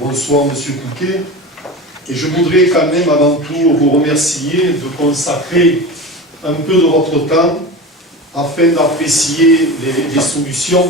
Bonsoir Monsieur Couquet. Et je voudrais quand même avant tout vous remercier de consacrer un peu de votre temps afin d'apprécier les solutions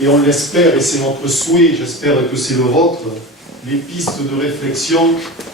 et on l'espère, et c'est notre souhait, j'espère que c'est le vôtre, les pistes de réflexion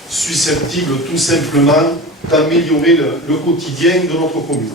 susceptibles tout simplement d'améliorer le quotidien de notre commune.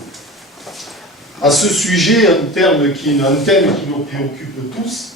À ce sujet, un thème qui nous préoccupe tous,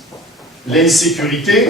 l'insécurité,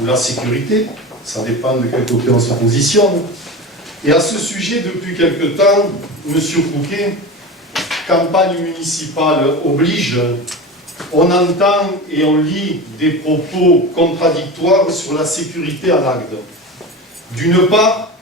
ou la sécurité, ça dépend de quel côté on se positionne. Et à ce sujet, depuis quelque temps, M. Couquet, campagne municipale oblige, on entend et on lit des propos contradictoires sur la sécurité à Agde. D'une part,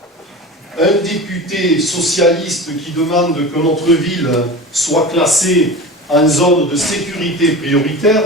un député socialiste qui demande que notre ville soit classée en zone de sécurité prioritaire,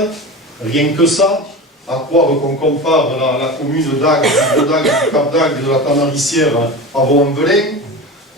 rien que ça, à croire qu'on compare la commune d'Agde, du Cap d'Agde, de la Tamaricière à Vaux-en-Velin.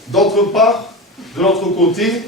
D'autre part, de l'autre côté,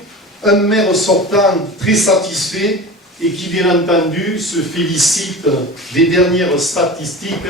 un maire sortant très satisfait et qui, bien entendu, se félicite des dernières statistiques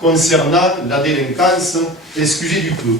concernant la délinquance, excusez du peu.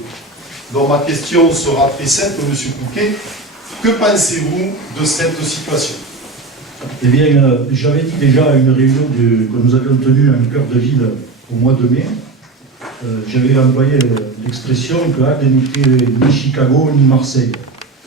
Donc ma question sera très simple, M. Couquet. Que pensez-vous de cette situation? Eh bien, j'avais dit déjà à une réunion que nous avions tenue en cœur de ville au mois de mai, j'avais employé l'expression que Agde n'était ni Chicago ni Marseille.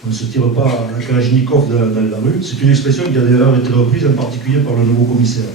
On ne se tire pas la Kalachnikov dans la rue. C'est une expression qui a d'ailleurs été reprise en particulier par le nouveau commissaire.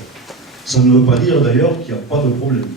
Ça ne veut pas dire d'ailleurs qu'il n'y a pas de problème.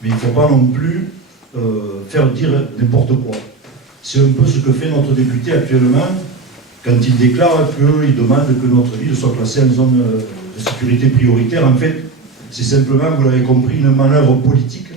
Mais il ne faut pas non plus faire dire n'importe quoi. C'est un peu ce que fait notre député actuellement quand il déclare qu'il demande que notre ville soit classée en zone de sécurité prioritaire. En fait, c'est simplement, vous l'avez compris, une manœuvre politique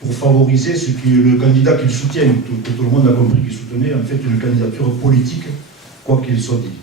pour favoriser le candidat qu'il soutient. Tout le monde a compris qu'il soutenait en fait une candidature politique, quoi qu'il soit dit.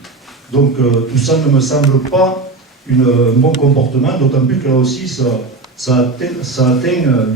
Donc tout ça ne me semble pas un bon comportement, d'autant plus que là aussi ça atteint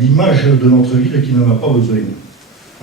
l'image de notre ville qui n'en a pas besoin.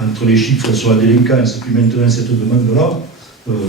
Entre les chiffres sur la délinquance et puis maintenant cette demande-là,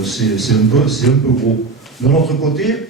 c'est un peu gros. De l'autre côté,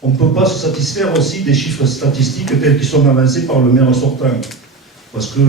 on ne peut pas se satisfaire aussi des chiffres statistiques tels qu'ils sont avancés par le maire sortant. Parce que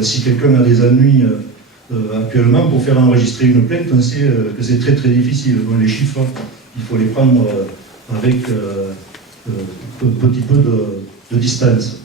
si quelqu'un a des ennuis actuellement, pour faire enregistrer une plainte, on sait que c'est très très difficile. Donc les chiffres, il faut les prendre avec un petit peu de distance.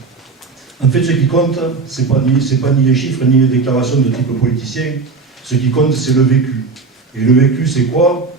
En fait, ce qui compte, ce n'est pas ni les chiffres ni les déclarations de type politicien. Ce qui compte, c'est le vécu. Et le vécu, c'est quoi?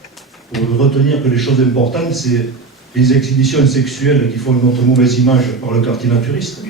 Pour retenir que les choses importantes, c'est les exhibitions sexuelles qui font notre mauvaise image par le quartier naturiste,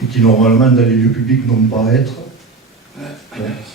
et qui normalement dans les lieux publics n'ont pas à être.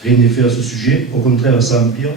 Rien n'est fait à ce sujet, au contraire ça empire.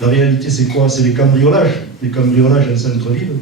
La réalité c'est quoi? C'est les cambriolages en centre-ville.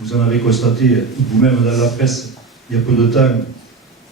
Vous en avez constaté vous-même dans la presse il y a peu de temps,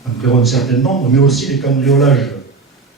environ un certain nombre, mais aussi les cambriolages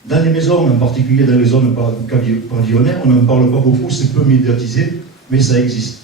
dans les maisons, en particulier dans les zones pavillonnaires. On n'en parle pas beaucoup, c'est peu médiatisé, mais ça existe.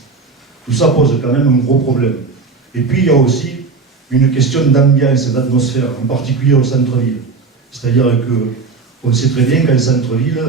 Tout ça pose quand même un gros problème. Et puis il y a aussi une question d'ambiance, d'atmosphère, en particulier au centre-ville. C'est-à-dire qu'on sait très bien qu'en centre-ville,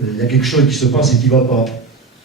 il y a quelque chose qui se passe et qui ne va pas.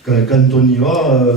Quand on y va,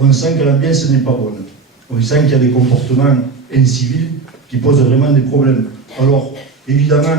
on sent que l'ambiance n'est pas bonne. On sent qu'il y a des comportements incivils qui posent vraiment des problèmes. Alors, évidemment,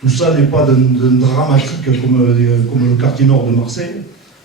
tout ça n'est pas d'un dramatique comme le quartier nord de Marseille,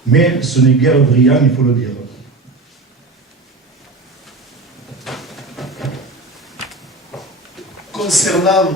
mais ce n'est guère brillant, il faut le dire. Concernant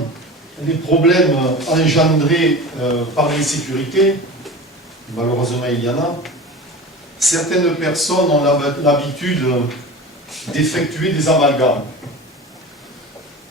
les problèmes engendrés par l'insécurité, malheureusement il y en a, certaines personnes ont l'habitude d'effectuer des amalgames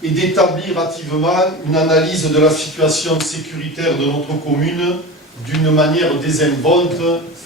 et d'établir hâtivement une analyse de la situation sécuritaire de notre commune d'une manière désinvolte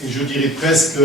et je dirais presque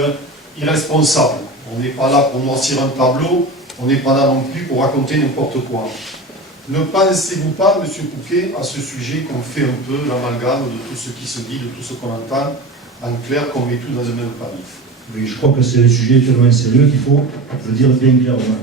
irresponsable. On n'est pas là pour noircir un tableau, on n'est pas là non plus pour raconter n'importe quoi. Ne pensez-vous pas, M. Couquet, à ce sujet qu'on fait un peu l'amalgame de tout ce qui se dit, de tout ce qu'on entend, en clair, qu'on met tout dans un même panier? Oui, je crois que c'est un sujet tellement sérieux qu'il faut le dire bien clairement.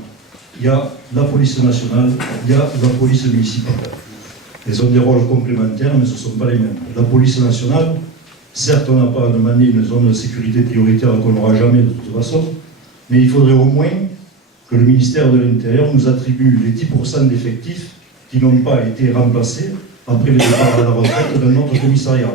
Il y a la police nationale, il y a la police municipale. Ils ont des rôles complémentaires, mais ce ne sont pas les mêmes. La police nationale, certes, on n'a pas demandé une zone de sécurité prioritaire qu'on n'aura jamais de toute façon, mais il faudrait au moins que le ministère de l'Intérieur nous attribue les 10% d'effectifs qui n'ont pas été remplacés après le départ à la retraite d'un autre commissariat.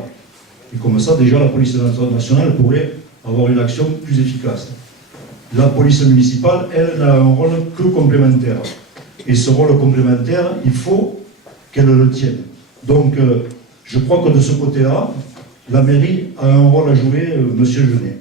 Et comme ça, déjà, la police nationale pourrait avoir une action plus efficace. La police municipale, elle, n'a un rôle que complémentaire. Et ce rôle complémentaire, il faut qu'elle le tienne. Donc, je crois que de ce côté-là, la mairie a un rôle à jouer, monsieur Genet.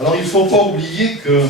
Alors il ne faut pas oublier que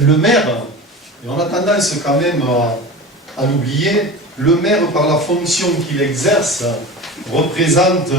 le maire, et on a tendance quand même à l'oublier, le maire, par la fonction qu'il exerce, représente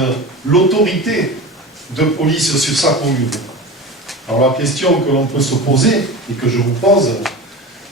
l'autorité de police sur sa commune. Alors la question que l'on peut se poser, et que je vous pose,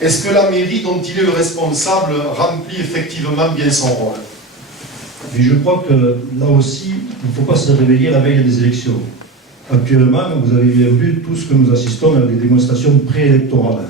est-ce que la mairie dont il est le responsable remplit effectivement bien son rôle? Et je crois que là aussi, il ne faut pas se réveiller la veille des élections. Actuellement, vous avez bien vu tout ce que nous assistons à des démonstrations préélectorales.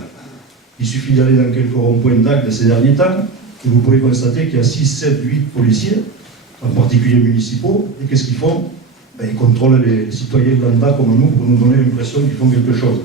Il suffit d'aller dans quelques ronds-points d'Agde ces derniers temps, et vous pouvez constater qu'il y a 6, 7, 8 policiers, en particulier municipaux, et qu'est-ce qu'ils font? Ben, ils contrôlent les citoyens lambda comme nous pour nous donner l'impression qu'ils font quelque chose.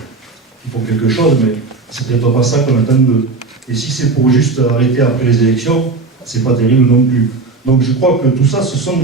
Ils font quelque chose, mais c'est peut-être pas ça qu'on attend d'eux. Et si c'est pour juste arrêter après les élections, c'est pas terrible non plus. Donc je crois que tout ça, ce sont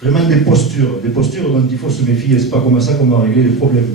vraiment des postures dont il faut se méfier. C'est pas comme ça qu'on va régler les problèmes.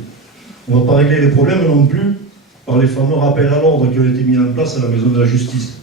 On ne va pas régler les problèmes non plus par les fameux rappels à l'ordre qui ont été mis en place à la maison de la justice.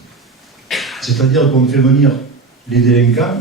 C'est-à-dire qu'on fait venir les délinquants,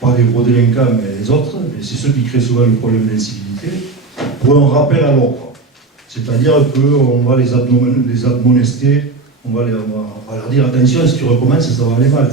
pas les gros délinquants, mais les autres, et c'est ceux qui créent souvent le problème d'incivilité, pour un rappel à l'ordre. C'est-à-dire qu'on va les admonester, on va leur dire attention, si tu recommences, ça va aller mal.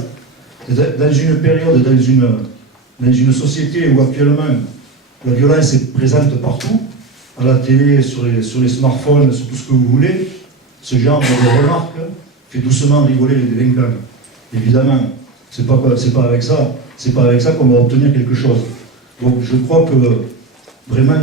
Dans une période, dans une société où actuellement la violence est présente partout, à la télé, sur les smartphones, sur tout ce que vous voulez, ce genre de remarques fait doucement rigoler les délinquants. Évidemment, c'est pas avec ça qu'on va obtenir quelque chose. Donc je crois que vraiment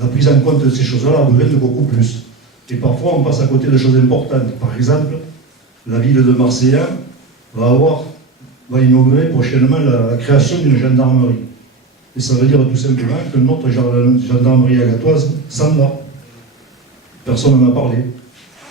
la prise en compte de ces choses-là a besoin de beaucoup plus. Et parfois on passe à côté de choses importantes. Par exemple, la ville de Marseille va inaugurer prochainement la création d'une gendarmerie. Et ça veut dire tout simplement que notre gendarmerie agatoise s'en va. Personne n'en a parlé.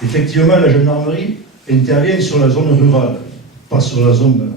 Effectivement, la gendarmerie intervient sur la zone rurale, pas sur la zone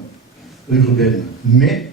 urbaine. Mais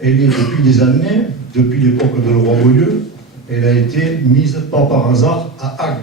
elle est depuis des années, depuis l'époque de Leroy Beaulieu, elle a été mise pas par hasard à Agde.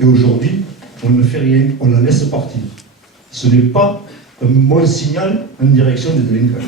Et aujourd'hui, on ne fait rien, on la laisse partir. Ce n'est pas un bon signal en direction des délinquants.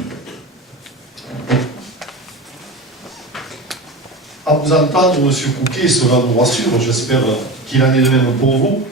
À vous entendre, M. Couquet, cela nous rassure, j'espère qu'il en est de même pour vous,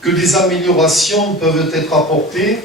que des améliorations peuvent être apportées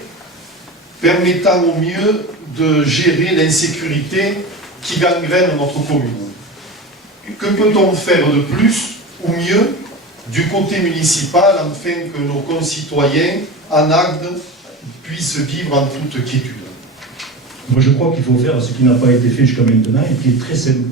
permettant au mieux de gérer l'insécurité qui gangrène notre commune. Que peut-on faire de plus ou mieux du côté municipal afin que nos concitoyens en Agde puissent vivre en toute quiétude? Moi je crois qu'il faut faire ce qui n'a pas été fait jusqu'à maintenant et qui est très simple.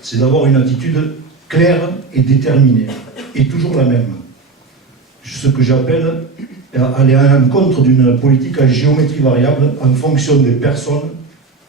C'est d'avoir une attitude claire et déterminée, et toujours la même. Ce que j'appelle aller à l'encontre d'une politique à géométrie variable en fonction des personnes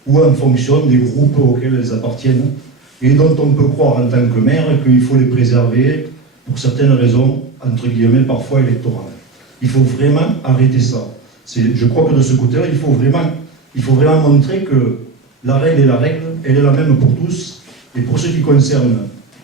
ou en fonction des groupes auxquels elles appartiennent, et dont on peut croire en tant que maire qu'il faut les préserver pour certaines raisons, entre guillemets, parfois électorales. Il faut vraiment arrêter ça. Je crois que de ce côté-là, il faut vraiment montrer que la règle est la règle, elle est la même pour tous. Et pour ce qui concerne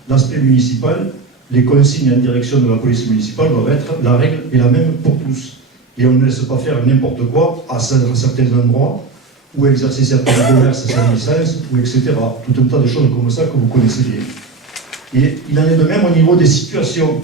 l'aspect municipal, les consignes en direction de la police municipale doivent être la règle est la même pour tous. Et on ne laisse pas faire n'importe quoi à certains endroits ou exercer certains commerces sans licence, ou etc. Tout un tas de choses comme ça que vous connaissez bien. Et il en est de même au niveau des situations.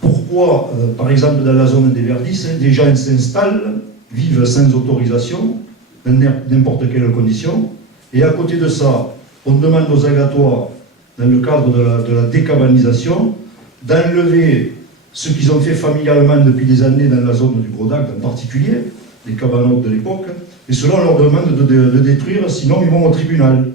Pourquoi, par exemple, dans la zone des Verdis, des gens s'installent, vivent sans autorisation, dans n'importe quelle condition, et à côté de ça, on demande aux agatois, dans le cadre de la décabanisation, d'enlever ce qu'ils ont fait familialement depuis des années dans la zone du Gros d'Agde en particulier, les cabanotes de l'époque, et cela on leur demande de détruire, sinon ils vont au tribunal,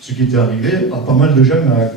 ce qui était arrivé à pas mal de gens à Agde.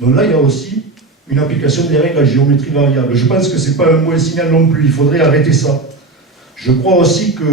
Donc là il y a aussi une application des règles à géométrie variable. Je pense que ce n'est pas un bon signal non plus, il faudrait arrêter ça. Je crois aussi que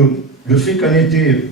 le fait qu'en été,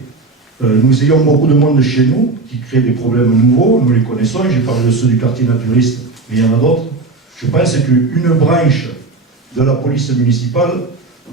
nous ayons beaucoup de monde chez nous qui crée des problèmes nouveaux, nous les connaissons, j'ai parlé de ceux du quartier naturiste, mais il y en a d'autres. Je pense qu'une branche de la police municipale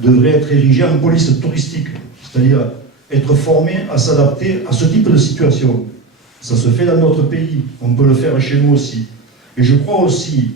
devrait être érigée en police touristique, c'est-à-dire être formée à s'adapter à ce type de situation. Ça se fait dans notre pays, on peut le faire chez nous aussi. Et je crois aussi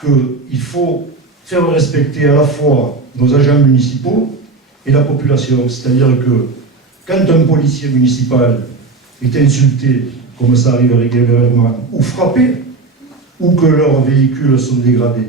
qu'il faut faire respecter à la fois nos agents municipaux et la population. C'est-à-dire que quand un policier municipal est insulté, comme ça arrive régulièrement, ou frappé, ou que leurs véhicules sont dégradés,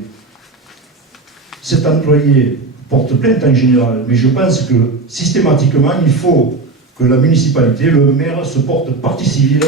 cet employé porte plainte en général, mais je pense que systématiquement, il faut que la municipalité, le maire, se porte partie civile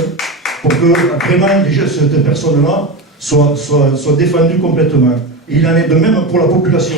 pour que vraiment cette personne-là soit défendue complètement. Et il en est de même pour la population.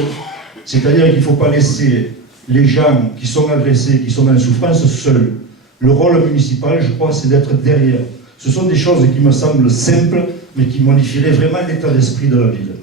C'est-à-dire qu'il ne faut pas laisser les gens qui sont agressés, qui sont en souffrance, seuls. Le rôle municipal, je crois, c'est d'être derrière. Ce sont des choses qui me semblent simples, mais qui modifieraient vraiment l'état d'esprit de la ville.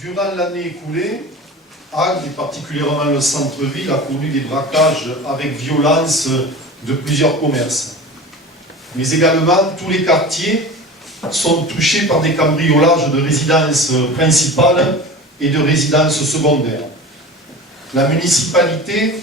Durant l'année écoulée, Agde, et particulièrement le centre-ville, a connu des braquages avec violence de plusieurs commerces. Mais également, tous les quartiers sont touchés par des cambriolages de résidences principales et de résidences secondaires. La municipalité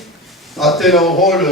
a-t-elle un rôle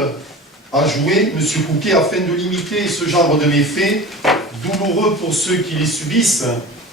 à jouer, M. Couquet, afin de limiter ce genre de méfaits, douloureux pour ceux qui les subissent,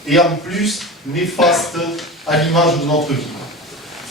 et en plus néfastes à l'image de notre ville?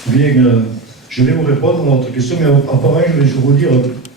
Bien, je vais vous répondre à votre question, mais apparemment, je vais vous dire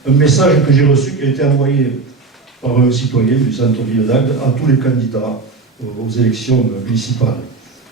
un message que j'ai reçu qui a été envoyé par un citoyen du centre-ville d'Agde à tous les candidats aux élections municipales.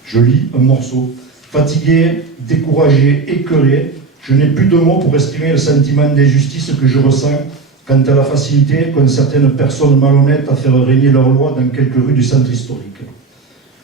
Je lis un morceau. Fatigué, découragé, écœuré, je n'ai plus de mots pour exprimer le sentiment d'injustice que je ressens quant à la facilité qu'ont certaines personnes malhonnêtes à faire régner leurs lois dans quelques rues du centre historique.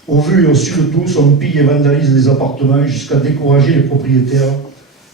Au vu et au su de tous, on pille et vandalise les appartements jusqu'à décourager les propriétaires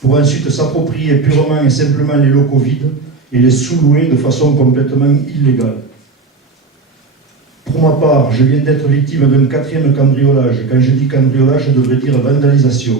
pour ensuite s'approprier purement et simplement les locaux vides et les sous-louer de façon complètement illégale. Pour ma part, je viens d'être victime d'un 4e cambriolage. Quand je dis cambriolage, je devrais dire vandalisation.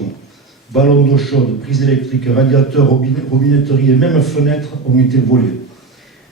Ballons d'eau chaude, prises électriques, radiateurs, robinetteries et même fenêtres ont été volés.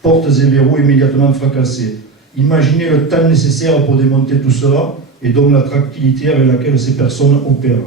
Portes et verrous immédiatement fracassés. Imaginez le temps nécessaire pour démonter tout cela et donc la tranquillité avec laquelle ces personnes opèrent.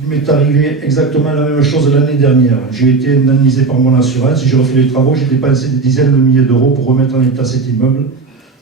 Il m'est arrivé exactement la même chose l'année dernière. J'ai été indemnisé par mon assurance, j'ai refait les travaux, j'ai dépensé des dizaines de milliers d'euros pour remettre en état cet immeuble.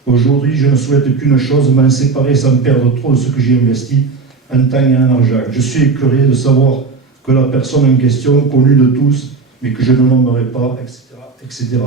Aujourd'hui, je ne souhaite qu'une chose, m'en séparer sans perdre trop de ce que j'ai investi en temps et en argent. Je suis écœuré de savoir que la personne en question, connue de tous, mais que je ne nommerai pas, etc., etc.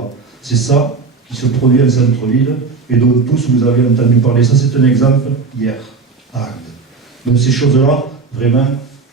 C'est ça qui se produit en centre-ville et dont tous vous avez entendu parler. Ça, c'est un exemple hier à Agde. Donc ces choses-là, vraiment,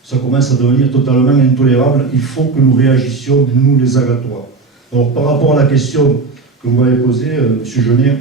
ça commence à devenir totalement intolérable. Il faut que nous réagissions, nous les Agatois. Alors par rapport à la question que vous m'avez posée, M. Jeunet,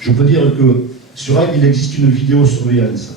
je peux dire que sur Agde, il existe une vidéosurveillance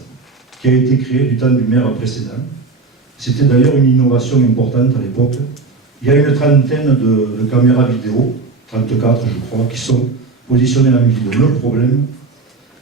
qui a été créée du temps du maire précédent. C'était d'ailleurs une innovation importante à l'époque. Il y a une trentaine de caméras vidéo, 34 je crois, qui sont positionnées en ville. Le problème,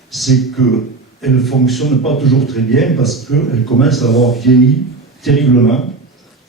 c'est qu'elles ne fonctionnent pas toujours très bien parce qu'elles commencent à avoir vieilli terriblement.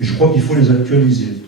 Et je crois qu'il faut les actualiser.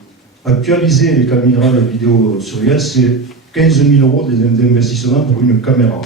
Actualiser les caméras de vidéosurveillance, c'est 15 000 € d'investissement pour une caméra.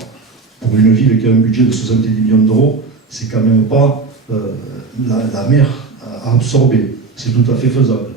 Pour une ville qui a un budget de 70 millions d'euros, c'est quand même pas la mer à absorber. C'est tout à fait faisable.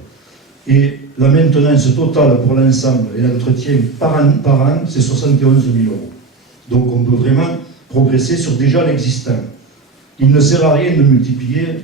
Et la maintenance totale pour l'ensemble et l'entretien par an, c'est 71 000 €. Donc on peut vraiment progresser sur déjà l'existant. Il ne sert à rien de multiplier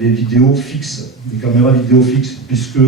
les vidéos fixes, les caméras vidéo fixes, puisque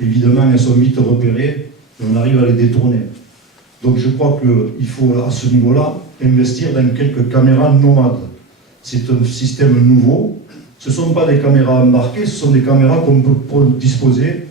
évidemment elles sont vite repérées et on arrive à les détourner. Donc je crois qu'il faut à ce niveau-là investir dans quelques caméras nomades. C'est un système nouveau. Ce ne sont pas des caméras embarquées, ce sont des caméras qu'on peut disposer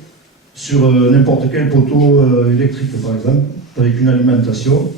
sur n'importe quel poteau électrique, par exemple, avec une alimentation,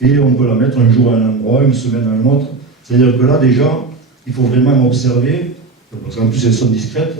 et on peut la mettre un jour à un endroit, une semaine à un autre. C'est-à-dire que là, déjà, il faut vraiment observer, parce qu'en plus elles sont discrètes,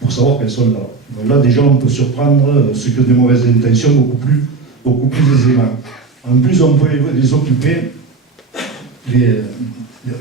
pour savoir qu'elles sont là. Donc là, déjà, on peut surprendre ceux qui ont des mauvaises intentions beaucoup plus aisément. En plus, on peut les occuper,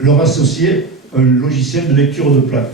leur associer un logiciel de lecture de plaques.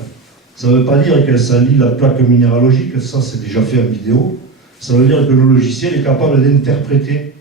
Ça ne veut pas dire qu'elle lit la plaque minéralogique, ça c'est déjà fait en vidéo, Ça veut dire que le logiciel est capable d'interpréter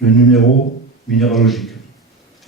le numéro minéralogique.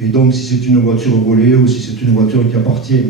Et donc, si c'est une voiture volée ou si c'est une voiture qui appartient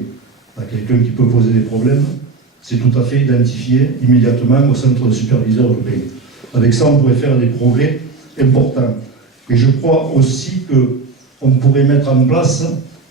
à quelqu'un qui peut poser des problèmes, c'est tout à fait identifié immédiatement au centre de superviseur européen. Avec ça, on pourrait faire des progrès importants. Et je crois aussi qu'on pourrait mettre en place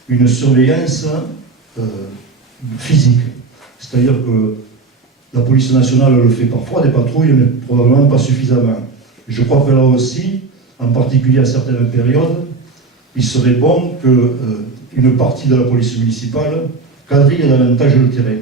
une surveillance physique. C'est-à-dire que la police nationale le fait parfois, des patrouilles, mais probablement pas suffisamment. Et je crois que là aussi, en particulier à certaines périodes, il serait bon qu'une partie de la police municipale quadrille davantage le terrain.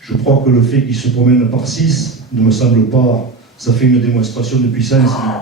Je crois que le fait qu'ils se promènent par 6 ne me semble pas... Ça fait une démonstration de puissance, mais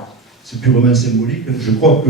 c'est purement symbolique. Je crois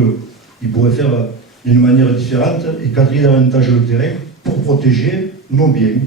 qu'ils pourraient faire d'une manière différente et quadriller davantage le terrain pour protéger nos biens,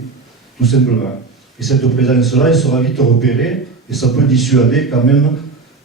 tout simplement. Et cette présence-là, elle sera vite repérée et ça peut dissuader quand même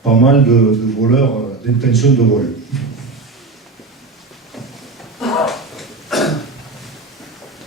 pas mal de voleurs, d'intention de vol.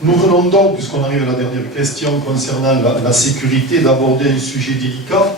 Nous venons donc, puisqu'on arrive à la dernière question concernant la sécurité, d'aborder un sujet délicat,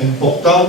important,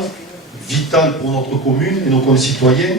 vital pour notre commune et nos concitoyens.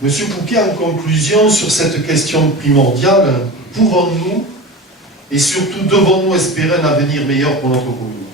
Monsieur Pouquet, en conclusion sur cette question primordiale, pouvons-nous et surtout devons-nous espérer un avenir meilleur pour notre commune?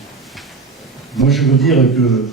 Moi, je veux dire que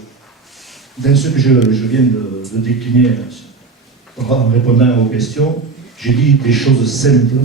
dans ce que je viens de décliner en répondant à vos questions, j'ai dit des choses simples,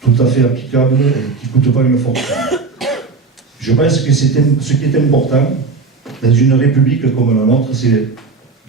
tout à fait applicables et qui ne coûtent pas une fortune. Je pense que ce qui est important dans une république comme la nôtre, c'est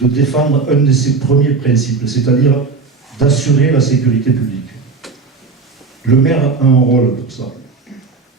de défendre un de ses premiers principes, c'est-à-dire d'assurer la sécurité publique. Le maire a un rôle pour ça.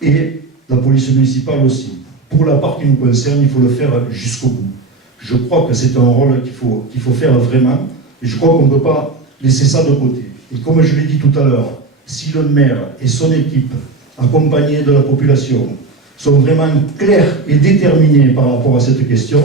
Et la police municipale aussi. Pour la part qui nous concerne, il faut le faire jusqu'au bout. Je crois que c'est un rôle qu'il faut faire vraiment, et je crois qu'on ne peut pas laisser ça de côté. Et comme je l'ai dit tout à l'heure, si le maire et son équipe, accompagnés de la population, sont vraiment clairs et déterminés par rapport à cette question,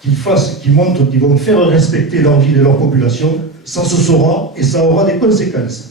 qu'ils montrent qu'ils vont faire respecter leur ville et leur population, ça se saura et ça aura des conséquences.